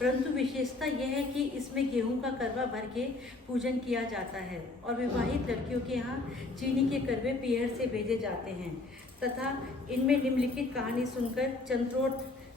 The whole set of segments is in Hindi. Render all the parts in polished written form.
परंतु विशेषता यह है कि इसमें गेहूं का करवा भर के पूजन किया जाता है और विवाहित लड़कियों के यहाँ चीनी के करवे पीहर से भेजे जाते हैं तथा इनमें निम्नलिखित कहानी सुनकर चंद्रोत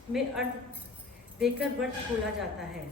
में अर्थ देकर व्रत खोला जाता है।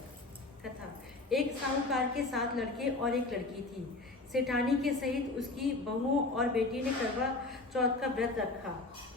तथा एक साहूकार के 7 लड़के और एक लड़की थी। सेठानी के सहित उसकी बहुओं और बेटी ने करवा चौथ का व्रत रखा।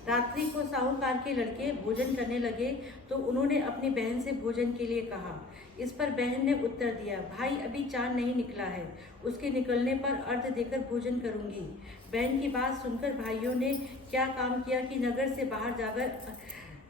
रात्रि को साहूकार के लड़के भोजन करने लगे तो उन्होंने अपनी बहन से भोजन के लिए कहा। इस पर बहन ने उत्तर दिया, भाई अभी चांद नहीं निकला है, उसके निकलने पर अर्घ देकर भोजन करूंगी। बहन की बात सुनकर भाइयों ने क्या काम किया कि नगर से बाहर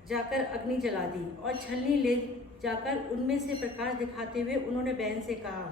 जाकर अग्नि जला दी और छलनी ले जाकर उनमें से प्रकाश दिखाते हुए उन्होंने बहन से कहा,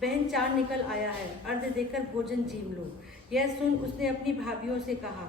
बहन चांद निकल आया है, अर्घ देकर भोजन जीम लो। यह सुन उसने अपनी भाभियों से कहा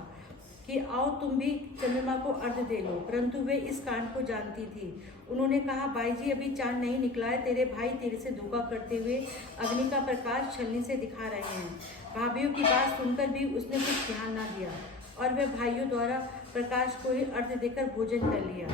कि आओ तुम भी चंद्रमा को अर्घ दे लो, परंतु वे इस कांड को जानती थी। उन्होंने कहा, भाई जी अभी चांद नहीं निकला है, तेरे भाई तेरे से धोखा करते हुए अग्नि का प्रकाश छलनी से दिखा रहे हैं। भाभियों की बात सुनकर भी उसने कुछ ध्यान न दिया और वह भाइयों द्वारा प्रकाश को ही अर्घ देकर भोजन कर लिया।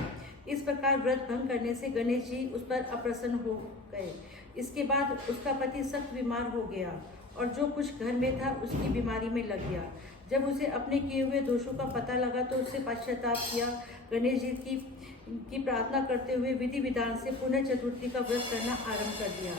इस प्रकार व्रत भंग करने से गणेश जी उस पर अप्रसन्न हो गए। इसके बाद उसका पति सख्त बीमार हो गया और जो कुछ घर में था उसकी बीमारी में लग गया। जब उसे अपने किए हुए दोषों का पता लगा तो उससे पश्चाताप किया। गणेश जी की प्रार्थना करते हुए विधि विधान से पुनः चतुर्थी का व्रत करना आरंभ कर दिया।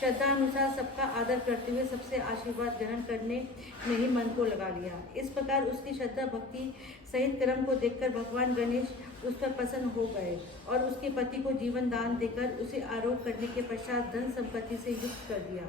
श्रद्धा अनुसार सबका आदर करते हुए सबसे आशीर्वाद ग्रहण करने में ही मन को लगा लिया। इस प्रकार उसकी श्रद्धा भक्ति सहित कर्म को देखकर भगवान गणेश उस पर प्रसन्न हो गए और उसके पति को जीवन दान देकर उसे आरोप करने के पश्चात धन संपत्ति से युक्त कर दिया।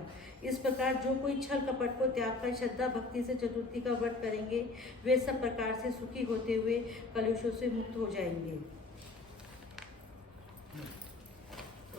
इस प्रकार जो कोई छल कपट को त्याग कर श्रद्धा भक्ति से चतुर्थी का व्रत करेंगे वे सब प्रकार से सुखी होते हुए कलुषों से मुक्त हो जाएंगे।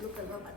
भगवान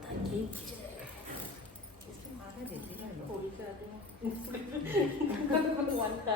का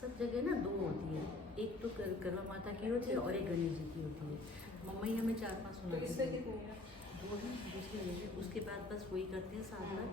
सब जगह ना 2 होती है, एक तो करवा माता की होती है और एक गणेश जी की होती है। मम्मी हमें 4-5 सुना देती है, 2 है दूसरी, उसके बाद बस वही करते हैं 7 बार।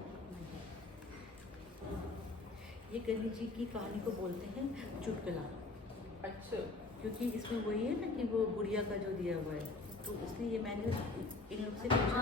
ये गणेश जी की कहानी को बोलते हैं चुटकुला। अच्छा, क्योंकि इसमें वही है ना कि वो बुढ़िया का जो दिया हुआ है, तो इसलिए ये मैंने इन लोग से पूछा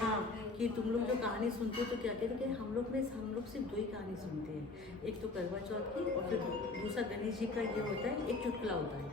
हाँ कि तुम लोग जो कहानी सुनते हो तो क्या कहते हैं, हम लोग सिर्फ 2 ही कहानी सुनते हैं, एक तो करवा चौथ की और फिर दूसरा गणेश जी का ये होता है, एक चुटकुला होता है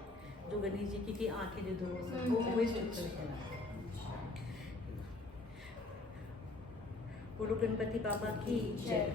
जो गणेश जी की आंखें जो दो वही चुटकुला है। बोलो गणपति बाबा की जय।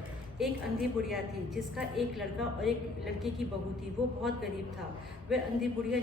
एक अंधी बुढ़िया थी जिसका एक लड़का और एक लड़के की बहू थी। वो बहुत गरीब था। वह अंधी बुढ़िया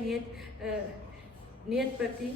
नित्य प्रति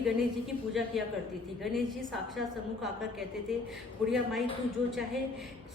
गणेश जी की पूजा किया करती थी। गणेश जी साक्षात सम्मुख आकर कहते थे, बुढ़िया माई तू जो चाहे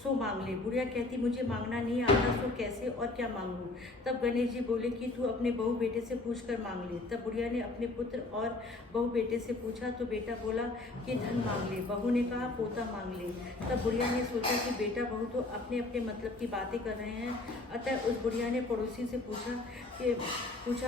सो मांग ले। बुढ़िया कहती, मुझे मांगना नहीं आता, सो कैसे और क्या मांगूं। तब गणेश जी बोले कि तू अपने बहू बेटे से पूछ कर मांग ले। तब बुढ़िया ने अपने पुत्र और बहू बेटे से पूछा तो बेटा बोला कि धन मांग ले। बहू ने कहा पोता मांग ले। तब बुढ़िया ने सोचा कि बेटा बहू तो अपने अपने मतलब की बातें कर रहे हैं, अतः उस बुढ़िया ने पड़ोसी से पूछा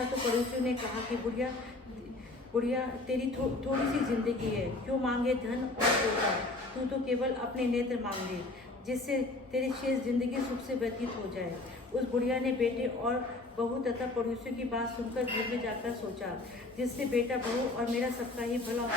तो पड़ोसियों ने कहा कि बुढ़िया तेरी थोड़ी सी जिंदगी है, क्यों मांगे धन और पोता, तू तो केवल अपने नेत्र मांगे जिससे तेरी शेष जिंदगी सुख से व्यतीत हो जाए। उस बुढ़िया ने बेटे और बहू तथा पड़ोसियों की बात सुनकर घर में जाकर सोचा, जिससे बेटा बहू और मेरा सबका ही भला हो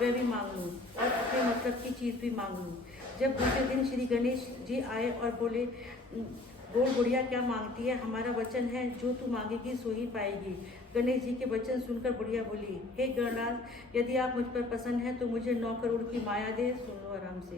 वह भी मांग लूँ और अपने मतलब की चीज़ भी मांग लूँ। जब दूसरे दिन श्री गणेश जी आए और बोल बुढ़िया क्या मांगती है, हमारा वचन है जो तू मांगेगी सो ही पाएगी। गणेश जी के वचन सुनकर बुढ़िया बोली, हे गणराज, यदि आप मुझ पर प्रसन्न हैं तो मुझे 9 करोड़ की माया दे, सुन लो आराम से,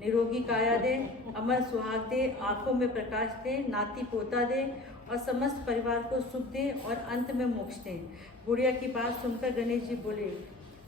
निरोगी काया दे, अमर सुहाग दे, आंखों में प्रकाश दे, नाती पोता दे और समस्त परिवार को सुख दे और अंत में मोक्ष दे। बुढ़िया की बात सुनकर गणेश जी बोले,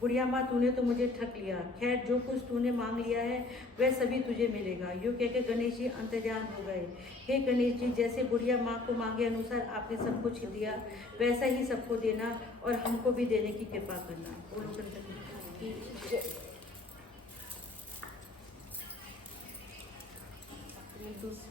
बुढ़िया माँ तूने तो मुझे ठग लिया, खैर जो कुछ तूने मांग लिया है वह सभी तुझे मिलेगा। यूँ कहकर गणेश जी अंतर्ध्यान हो गए। हे गणेश जी, जैसे बुढ़िया माँ को मांगे अनुसार आपने सब कुछ दिया, वैसा ही सबको देना और हमको भी देने की कृपा करना। बोलो गणपति की।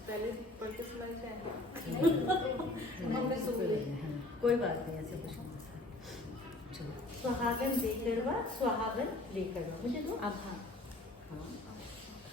पहले पढ़ के सुनाई जाए। कोई बात नहीं, ऐसे कुछ नहीं। सुहागन देकर वा सुहागन लेकर वा, मुझे दो। अब हाँ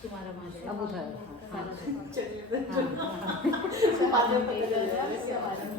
तुम्हारा मार्क्स अब उठाओ।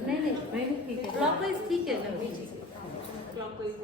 नहीं नहीं मैंने ठीक है। क्लॉकवाइज ठीक है ना क्लॉकवाइज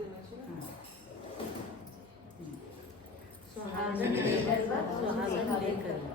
सुहागन लेकर वा सुहागन लेकर वा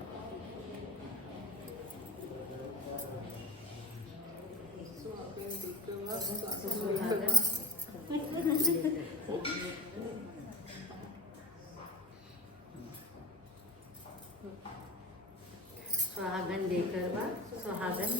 सुहागन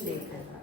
लेकर वा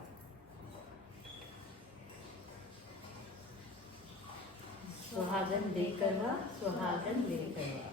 सुहागन लेकर वा सुहागन लेकर वा सुहागन लेकर वा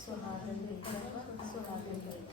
सुहागन लेकर वा सुहागन लेकर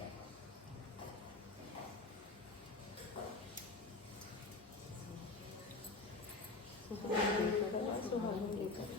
सुहागन लेकर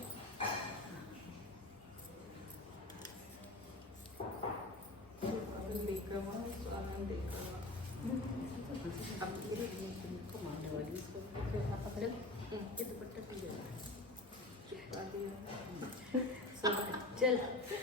चल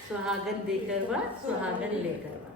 सुहागन देकर वा सुहागन लेकर वा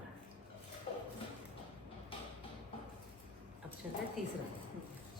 अब चल रहा है तीसरा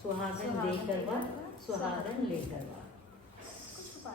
सुहागन देकर वा सुहागन लेकर वा छुपा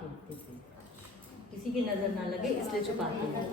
के देते हैं। किसी की नजर ना लगे इसलिए छुपाते हैं।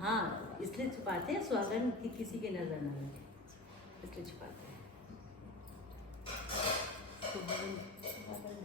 हाँ इसलिए छुपाते हैं सुहागन की किसी की नजर ना लगे इसलिए छुपाते हैं। सुहागन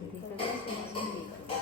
देकर वा सुहागन लेकर वा।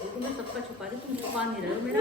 देखो मैं सबका छुपा रही तुम छुपा नहीं रहे हो मेरा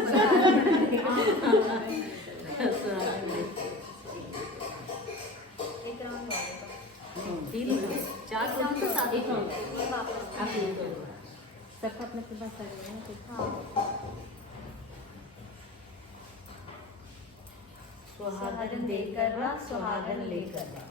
तीन हो गए चार हो गए तो सात एक हो और। गए। आप ये करो। सबका अपने अपने पास आ रहे हैं सुहागन देकर वा सुहागन लेकर वा।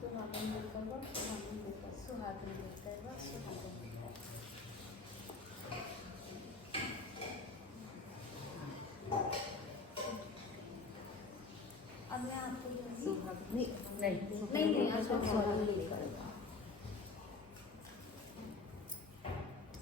सुहागन लेकर वा सुहागन लेकर सुहागन लेकर वा सुहागन लेकर अब मैं आपको नहीं नहीं आप सुहागन लेकर वा।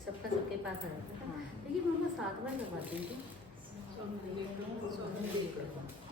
सबका सबके पास आ जाता है लेकिन मैं सात बार लगवाती थी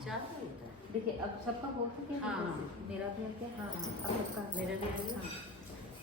चार बार होता है। देखिए अब सबका हो चुके हैं। हाँ। मेरा भी हो गया। हाँ। अब सबका मेरा भी हो गया।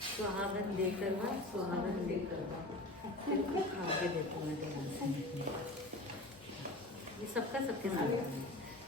सुहागन देकर वा सुहागन लेकर वा। फिर को खा के देती हूँ मैं ध्यान से। ये सबका सबके साथ है।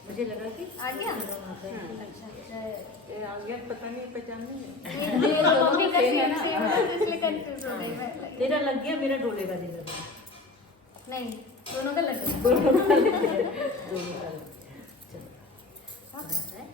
मुझे लगा कि आ गया? हाँ। आ गया पता नहीं पहचान नहीं है। इसलिए कंफ्यूज हो गई मैं। तेरा लग गया मेरा डोलेगा दिल नहीं दोनों का लग गया। दोनों का लग गया। चलो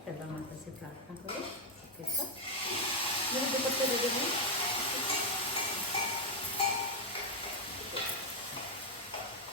करवा माता से प्रार्थना करो सबके साथ। मेरे दुपट्टे दे दो भाई।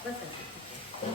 बस ऐसे ठीक है।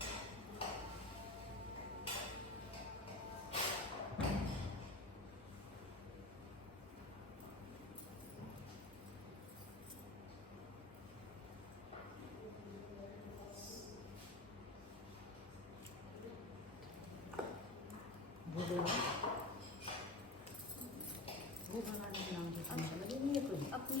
वो बनाने का नाम तो लगे नहीं है कोई। अपनी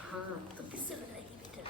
हाँ तो किससे लगाएगी बेटा?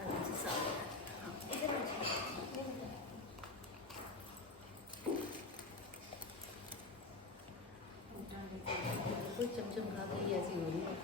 आराम से सामने। हाँ, इधर आ जाओ। कोई चमचम खा के ऐसी हो रही है।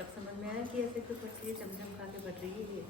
अब समझ में आया कि ऐसे क्यों पट रही है चमचम खा के पट रही है ये।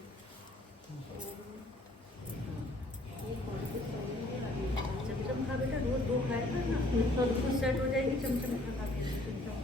चमचम खा बेटा रोज दो खाया कर ना तो खुद सेट हो जाएगी चमचम खा के चमचम।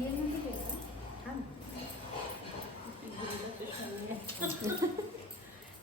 ये मुझे देखा। हाँ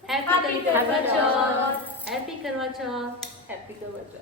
हैप्पी करवा चौथ। हैप्पी करवा चौथ। हैप्पी का बच्चा